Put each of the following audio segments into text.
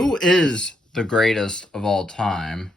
Who is the greatest of all time?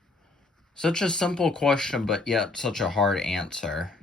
Such a simple question, but yet such a hard answer.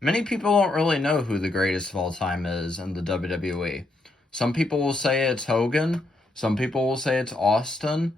Many people don't really know who the greatest of all time is in the WWE. Some people will say it's Hogan, some people will say it's Austin,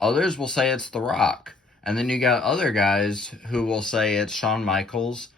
others will say it's The Rock. And then you got other guys who will say it's Shawn Michaels,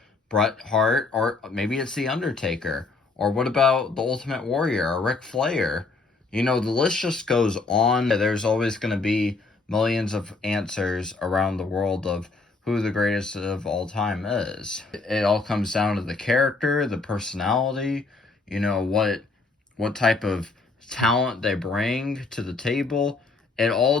Bret Hart, or maybe it's The Undertaker. Or what about The Ultimate Warrior or Ric Flair? The list just goes on. There's always going to be millions of answers around the world of who the greatest of all time is. It all comes down to the character, the personality, what type of talent they bring to the table. It all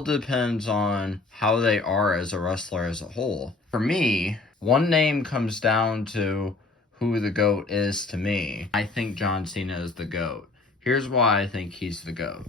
depends on how they are as a wrestler as a whole. For me, one name comes down to who the GOAT is to me. I think John Cena is the GOAT. Here's why I think he's the GOAT.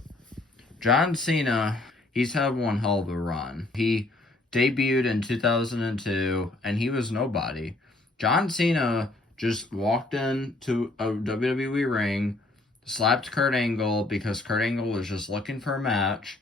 John Cena, he's had one hell of a run. He debuted in 2002, and he was nobody. John Cena just walked into a WWE ring, slapped Kurt Angle because Kurt Angle was just looking for a match,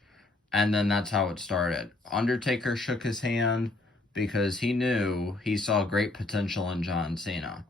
and then that's how it started. Undertaker shook his hand because he saw great potential in John Cena.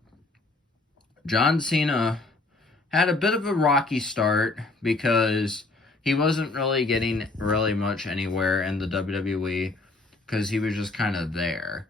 John Cena had a bit of a rocky start because he wasn't really getting really much anywhere in the WWE because he was just kind of there.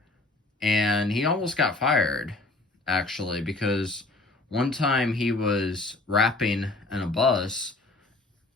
And he almost got fired, actually, because one time he was rapping in a bus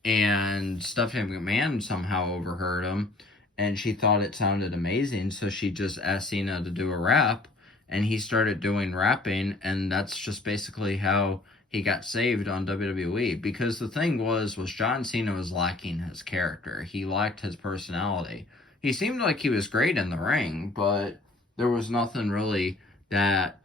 and Stephanie McMahon somehow overheard him and she thought it sounded amazing, so she just asked Cena to do a rap and he started doing rapping, and that's just basically how he got saved on WWE. Because the thing was John Cena was lacking his character. He lacked his personality. He seemed like he was great in the ring, but there was nothing really that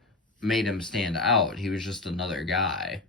made him stand out. He was just another guy.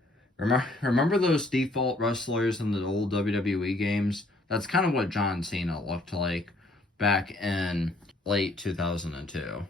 Remember those default wrestlers in the old WWE games? That's kind of what John Cena looked like back in late 2002.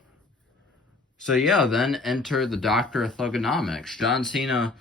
So yeah, then enter the Doctor of Thugonomics. John Cena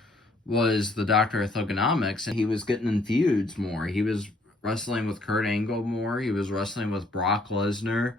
was the Doctor of Thugonomics, and he was getting in feuds more. He was wrestling with Kurt Angle more. He was wrestling with Brock Lesnar.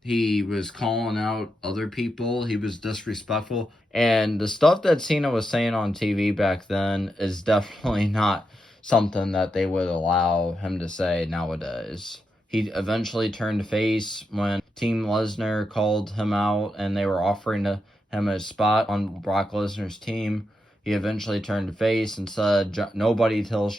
He was calling out other people. He was disrespectful. And the stuff that Cena was saying on TV back then is definitely not something that they would allow him to say nowadays. He eventually turned face when Team Lesnar called him out and they were offering him a spot on Brock Lesnar's team. He eventually turned face and said, nobody tells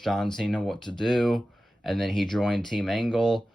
John Cena what to do. And then he joined Team Angle,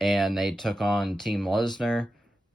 and they took on Team Lesnar.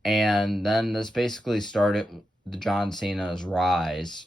And then this basically started the John Cena's rise.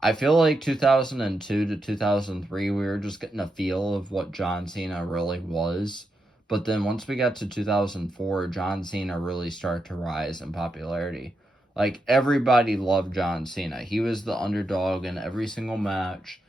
I feel like 2002 to 2003, we were just getting a feel of what John Cena really was. But then once we got to 2004, John Cena really started to rise in popularity. Like, everybody loved John Cena. He was the underdog in every single match,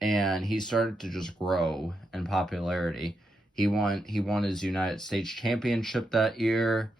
and he started to just grow in popularity. He won his United States Championship that year.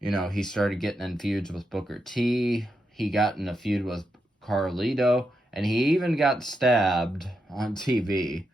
He started getting in feuds with Booker T. He got in a feud with Carlito, and he even got stabbed on TV.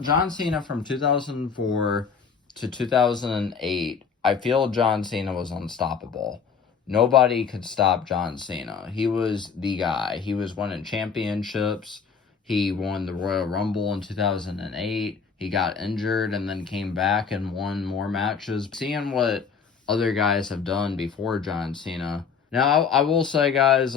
John Cena from 2004 to 2008, I feel John Cena was unstoppable. Nobody could stop John Cena. He was the guy. He was winning championships. He won the Royal Rumble in 2008. He got injured and then came back and won more matches. Seeing what other guys have done before John Cena. Now, I will say, guys,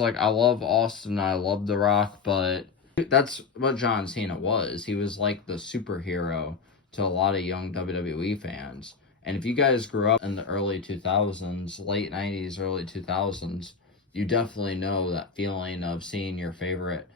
I love Austin, I love The Rock, but that's what John Cena was. He was like the superhero to a lot of young WWE fans. And if you guys grew up in the early 2000s, late 90s, early 2000s, you definitely know that feeling of seeing your favorite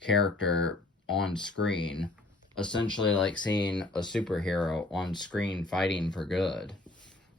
character on screen. Essentially like seeing a superhero on screen fighting for good.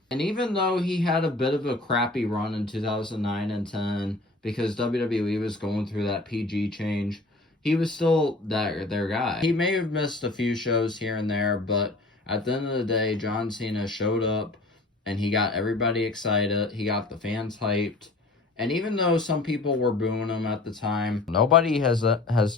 And even though he had a bit of a crappy run in 2009 and 10, because WWE was going through that PG change, he was still their guy. He may have missed a few shows here and there, but at the end of the day, John Cena showed up, and he got everybody excited. He got the fans hyped. And even though some people were booing him at the time, nobody has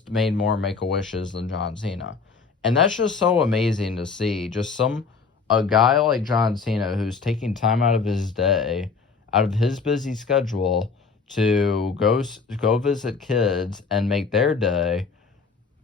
made more Make-A-Wishes than John Cena. And that's just so amazing to see. Just some a guy like John Cena who's taking time out of his day, out of his busy schedule, to go visit kids and make their day,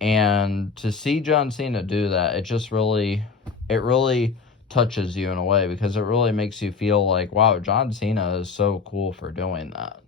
and to see John Cena do that, it really touches you in a way, because it really makes you feel like, wow, John Cena is so cool for doing that.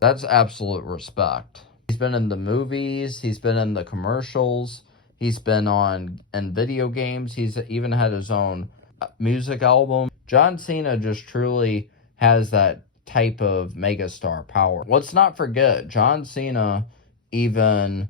That's absolute respect. He's been in the movies, he's been in the commercials, he's been in video games, he's even had his own music album. John Cena just truly has that type of megastar power. Let's not forget, John Cena even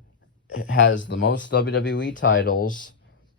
has the most WWE titles.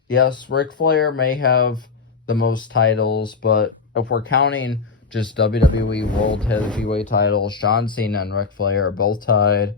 Yes, Ric Flair may have the most titles, but if we're counting just WWE World Heavyweight titles, John Cena and Ric Flair are both tied.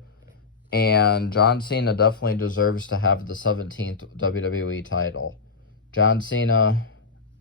And John Cena definitely deserves to have the 17th WWE title. John Cena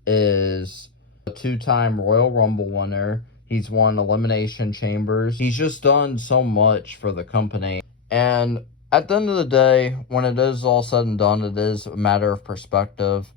is a 2-time Royal Rumble winner. He's won Elimination Chambers. He's just done so much for the company. And at the end of the day, when it is all said and done, it is a matter of perspective.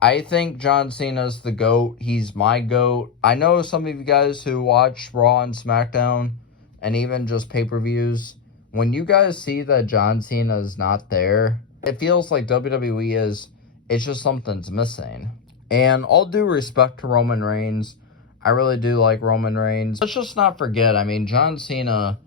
I think John Cena's the GOAT. He's my GOAT. I know some of you guys who watch Raw and SmackDown and even just pay-per-views, when you guys see that John Cena is not there, it feels like WWE it's just something's missing. And all due respect to Roman Reigns, I really do like Roman Reigns. Let's just not forget, I mean, John Cena,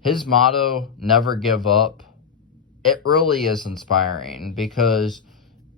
his motto, never give up, it really is inspiring, because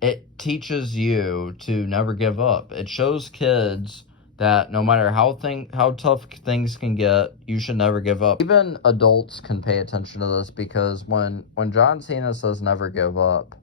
it teaches you to never give up. It shows kids that no matter how tough things can get, you should never give up. Even adults can pay attention to this, because when John Cena says never give up,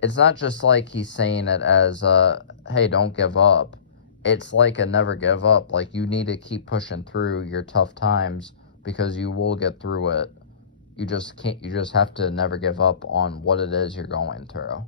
it's not just like he's saying it as hey, don't give up. It's like a never give up. Like, you need to keep pushing through your tough times, because you will get through it. You just have to never give up on what it is you're going through.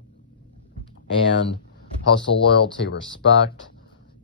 And hustle, loyalty, respect.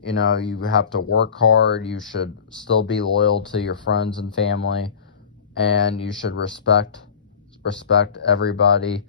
You know, you have to work hard. You should still be loyal to your friends and family. And you should respect everybody.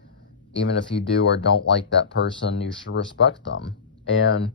Even if you do or don't like that person, you should respect them. And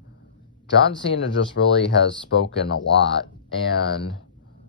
John Cena just really has spoken a lot. And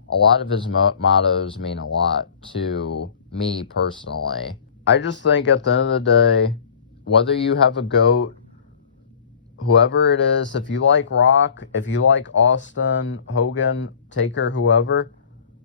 a lot of his mottos mean a lot to me personally. I just think at the end of the day, whether you have a GOAT, whoever it is, if you like Rock, if you like Austin, Hogan, Taker, whoever,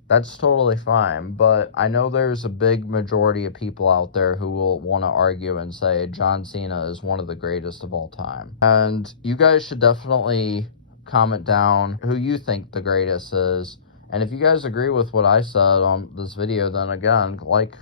that's totally fine. But I know there's a big majority of people out there who will want to argue and say John Cena is one of the greatest of all time. And you guys should definitely comment down who you think the greatest is. And if you guys agree with what I said on this video, then again, like,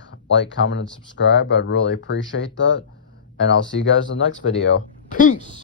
comment, and subscribe. I'd really appreciate that. And I'll see you guys in the next video. Peace!